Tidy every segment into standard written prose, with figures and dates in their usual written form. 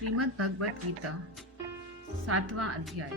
श्रीमद् भगवत गीता 7वां अध्याय।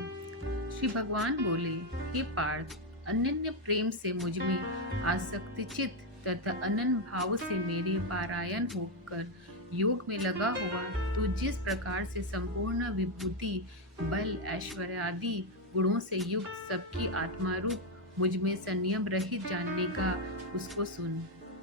श्री भगवान बोले, हे पार्थ, अनन्य प्रेम से मुझ में आसक्ति चित्त तथा अनन्य भाव से मेरे पारायण होकर योग में लगा हुआ तू जिस प्रकार से संपूर्ण विभूति बल ऐश्वर्य आदि गुणों से युक्त सबकी आत्मा रूप मुझ में संयम रहित जानने का उसको सुन।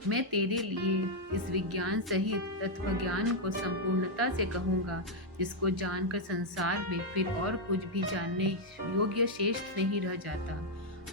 मैं तेरे लिए इस विज्ञान सहित तत्व ज्ञान को संपूर्णता से कहूँगा, जिसको जानकर संसार में फिर और कुछ भी जानने योग्य शेष नहीं रह जाता।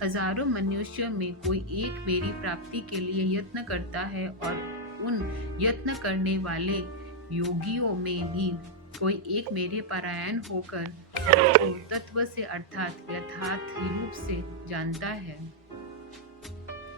हजारों मनुष्यों में कोई एक मेरी प्राप्ति के लिए यत्न करता है और उन यत्न करने वाले योगियों में भी कोई एक मेरे पारायण होकर तो तत्व से अर्थात यथार्थ रूप से जानता है।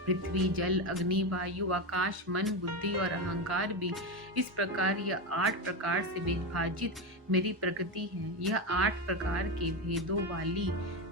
पृथ्वी जल अग्नि वायु आकाश मन बुद्धि और अहंकार भी इस प्रकार यह 8 प्रकार से विभाजित मेरी प्रकृति है। यह 8 प्रकार के भेदों वाली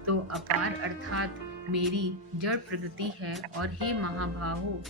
तो अपार अर्थात मेरी जड़ प्रकृति है। और हे महाबाहो,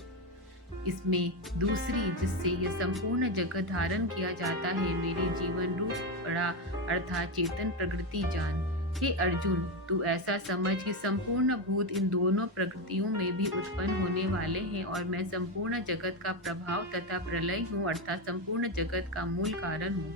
इसमें दूसरी जिससे यह संपूर्ण जगत धारण किया जाता है मेरी जीवन रूप बड़ा अर्थात चेतन प्रकृति जान। हे अर्जुन, तू ऐसा समझ कि संपूर्ण भूत इन दोनों प्रकृतियों में भी उत्पन्न होने वाले हैं और मैं संपूर्ण जगत का प्रभाव तथा प्रलय हूँ अर्थात संपूर्ण जगत का मूल कारण हूँ।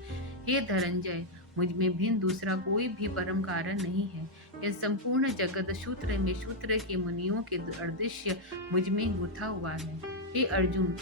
हे धनंजय, मुझ में भिन्न दूसरा कोई भी परम कारण नहीं है। यह संपूर्ण जगत शूद्र में शूद्र के मुनियों के अदृश्य मुझ में गुथा हुआ है। हे अर्जुन,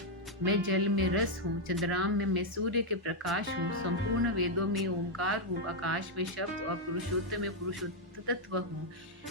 मैं जल में रस हूँ, चंद्राम में मैं सूर्य के प्रकाश हूँ, संपूर्ण वेदों में ओंकार हूँ, आकाश में शब्द और पुरुषोत्तम में पुरुषोत्तम तत्व हूँ।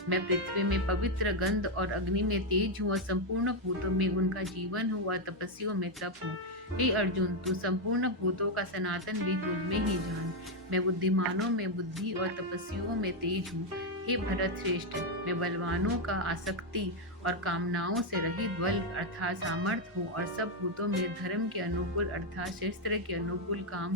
मैं पृथ्वी में पवित्र गंध और अग्नि में तेज हूँ और संपूर्ण भूतों में उनका जीवन हूँ और तपस्वियों में तप हूँ। हे अर्जुन, तू संपूर्ण भूतों का सनातन बीज मुझ में ही जान। मैं बुद्धिमानों में बुद्धि और तपस्वियों में तेज हूँ। हे भरत श्रेष्ठ, मैं बलवानों का आसक्ति और कामनाओं से रहित बल अर्थात सामर्थ्य हूँ और सब भूतों में धर्म के अनुकूल अर्थात शास्त्र के अनुकूल काम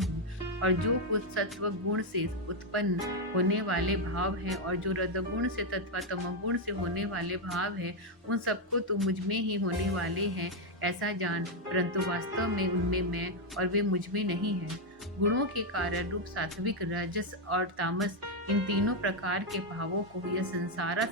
हूँ। और जो कुछ सत्व गुण से उत्पन्न होने वाले भाव है और जो रजोगुण से तथा तमोगुण से होने वाले भाव है, उन सबको तो मुझ में ही होने वाले हैं ऐसा जान, परंतु वास्तव में उनमें मैं और वे मुझ में नहीं है। गुणों के कारण रूप सात्विक रजस और तामस इन तीनों प्रकार के भावों को यह संसार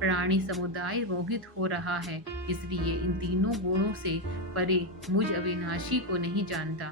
प्राणी समुदाय मोहित हो रहा है। इसलिए इन तीनों गुणों से परे मुझ अविनाशी को नहीं जानता,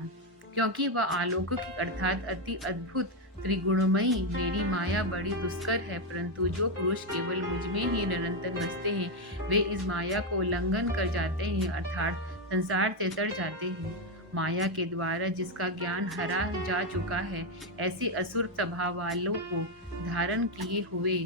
क्योंकि वह अलौकिक अर्थात अति अद्भुत त्रिगुणमयी मेरी माया बड़ी दुष्कर है। परंतु जो पुरुष केवल मुझ में ही निरंतर बसते हैं वे इस माया को उल्लंघन कर जाते हैं अर्थात संसार से तर जाते हैं। माया के द्वारा जिसका ज्ञान हरा जा चुका है, ऐसे असुर स्वभाव वालों को धारण किए हुए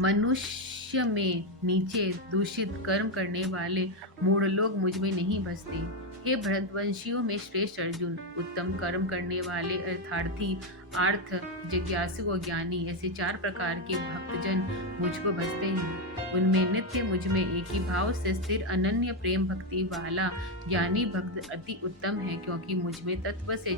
मनुष्य में नीचे दूषित कर्म करने वाले मूढ़ लोग मुझ में नहीं बसते। हे भरतवंशियों में श्रेष्ठ अर्जुन, उत्तम कर्म करने वाले अर्थार्थी अर्थ जिज्ञासु और ज्ञानी ऐसे 4 प्रकार के भक्तजन मुझको भजते हैं। उनमें नित्य मुझ में एक ही भाव से स्थिर अनन्य प्रेम भक्ति वाला ज्ञानी भक्त अति उत्तम है, क्योंकि मुझ में तत्व से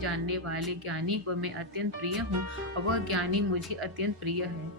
जानने वाले ज्ञानी को मैं अत्यंत प्रिय हूँ और वह ज्ञानी मुझे अत्यंत प्रिय है।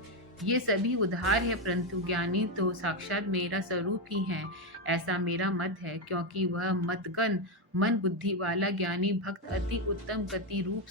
ये सभी उधार है, परंतु ज्ञानी तो साक्षात मेरा स्वरूप ही है ऐसा मेरा मत है, क्योंकि वह मतगन मन बुद्धि वाला ज्ञानी भक्त अति उत्तम गति रूप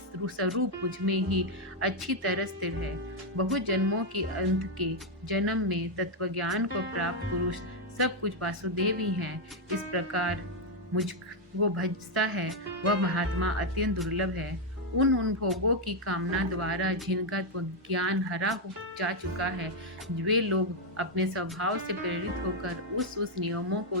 स्वरूप मुझ में ही अच्छी तरह स्थिर है। बहुत जन्मों के अंत के जन्म में तत्व ज्ञान को प्राप्त पुरुष सब कुछ वासुदेव ही है। इस प्रकार मुझको भजता है वह महात्मा अत्यंत दुर्लभ है। उन भोगों की कामना द्वारा जिनका ज्ञान हरा हो जा चुका है, वे लोग अपने स्वभाव से प्रेरित होकर उस नियमों को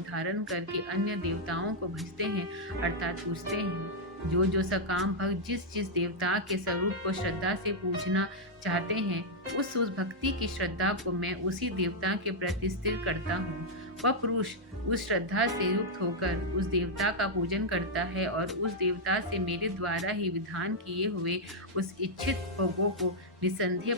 धारण करके अन्य देवताओं को भजते हैं अर्थात पूजते हैं। जो सकाम भक्त जिस देवता के स्वरूप को श्रद्धा से पूजना चाहते हैं, उस भक्ति की श्रद्धा को मैं उसी देवता के प्रति स्थिर करता हूँ। वह पुरुष उस श्रद्धा से युक्त होकर उस देवता का पूजन करता है और उस देवता से मेरे द्वारा ही विधान किए हुए उस इच्छित भोगों को निसंदेह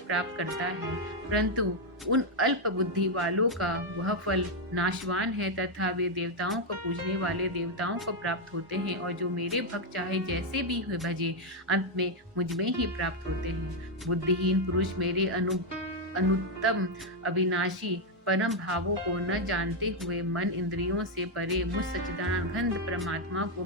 प्राप्त करता है। परंतु उन अल्प बुद्धि वालों का वह फल नाशवान है तथा वे देवताओं को पूजने वाले देवताओं को प्राप्त होते हैं और जो मेरे भक्त चाहे जैसे भी हुए भजे अंत में मुझ में ही प्राप्त होते हैं। बुद्धिहीन पुरुष मेरे अनुत्तम अविनाशी परम भावों को न जानते हुए मन इंद्रियों से परे मुझ सच्चिदानंद परमात्मा को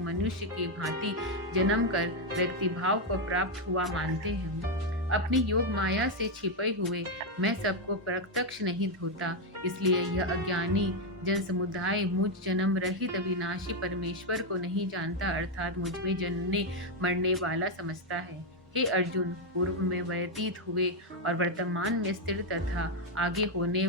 मनुष्य की भांति जन्म कर व्यक्ति भाव को प्राप्त हुआ मानते हैं। अपनी योग माया से छिपे हुए मैं सबको प्रत्यक्ष नहीं होता, इसलिए यह अज्ञानी जन समुदाय मुझ जन्म रहित अविनाशी परमेश्वर को नहीं जानता, अर्थात मुझ में जन्मने मरने वाला समझता है। हे अर्जुन, पूर्व में व्यतीत हुए और वर्तमान में स्थिर तथा आगे होने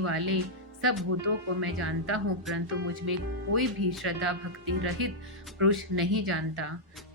वाले सब भूतों को मैं जानता हूँ, परंतु मुझ में कोई भी श्रद्धा भक्ति रहित पुरुष नहीं जानता।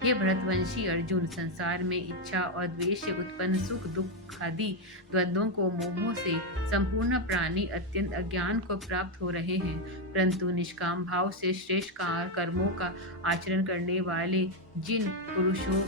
हे भरतवंशी अर्जुन, संसार में इच्छा और द्वेष से उत्पन्न सुख दुख आदि द्वंद्वों को मोहों से संपूर्ण प्राणी अत्यंत अज्ञान को प्राप्त हो रहे हैं, परंतु निष्काम भाव से श्रेष्ठ कर्मों का आचरण करने वाले जिन पुरुषों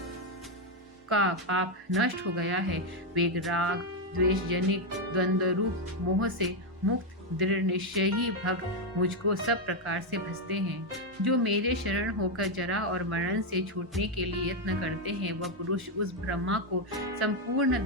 का पाप नष्ट हो गया है, वे राग द्वेष जनित द्वंद्व रूप मोह से मुक्त दृढ़ निश्चयी भक्त मुझको सब प्रकार से भजते हैं। जो मेरे शरण होकर जरा और मरण से छूटने के लिए यत्न करते हैं, वह पुरुष उस ब्रह्मा को संपूर्ण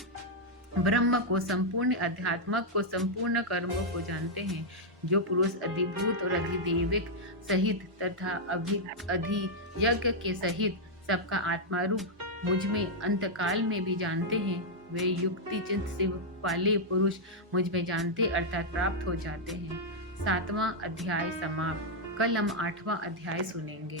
अध्यात्मक को संपूर्ण कर्मों को जानते हैं। जो पुरुष अधिभूत और अधिदेविक सहित तथा अधियज्ञ के सहित सबका आत्मा रूप मुझ में अंतकाल में भी जानते हैं, वे युक्ति चिंत से वाले पुरुष मुझ में जानते अर्थात प्राप्त हो जाते हैं। 7वां अध्याय समाप्त। कल हम 8वां अध्याय सुनेंगे।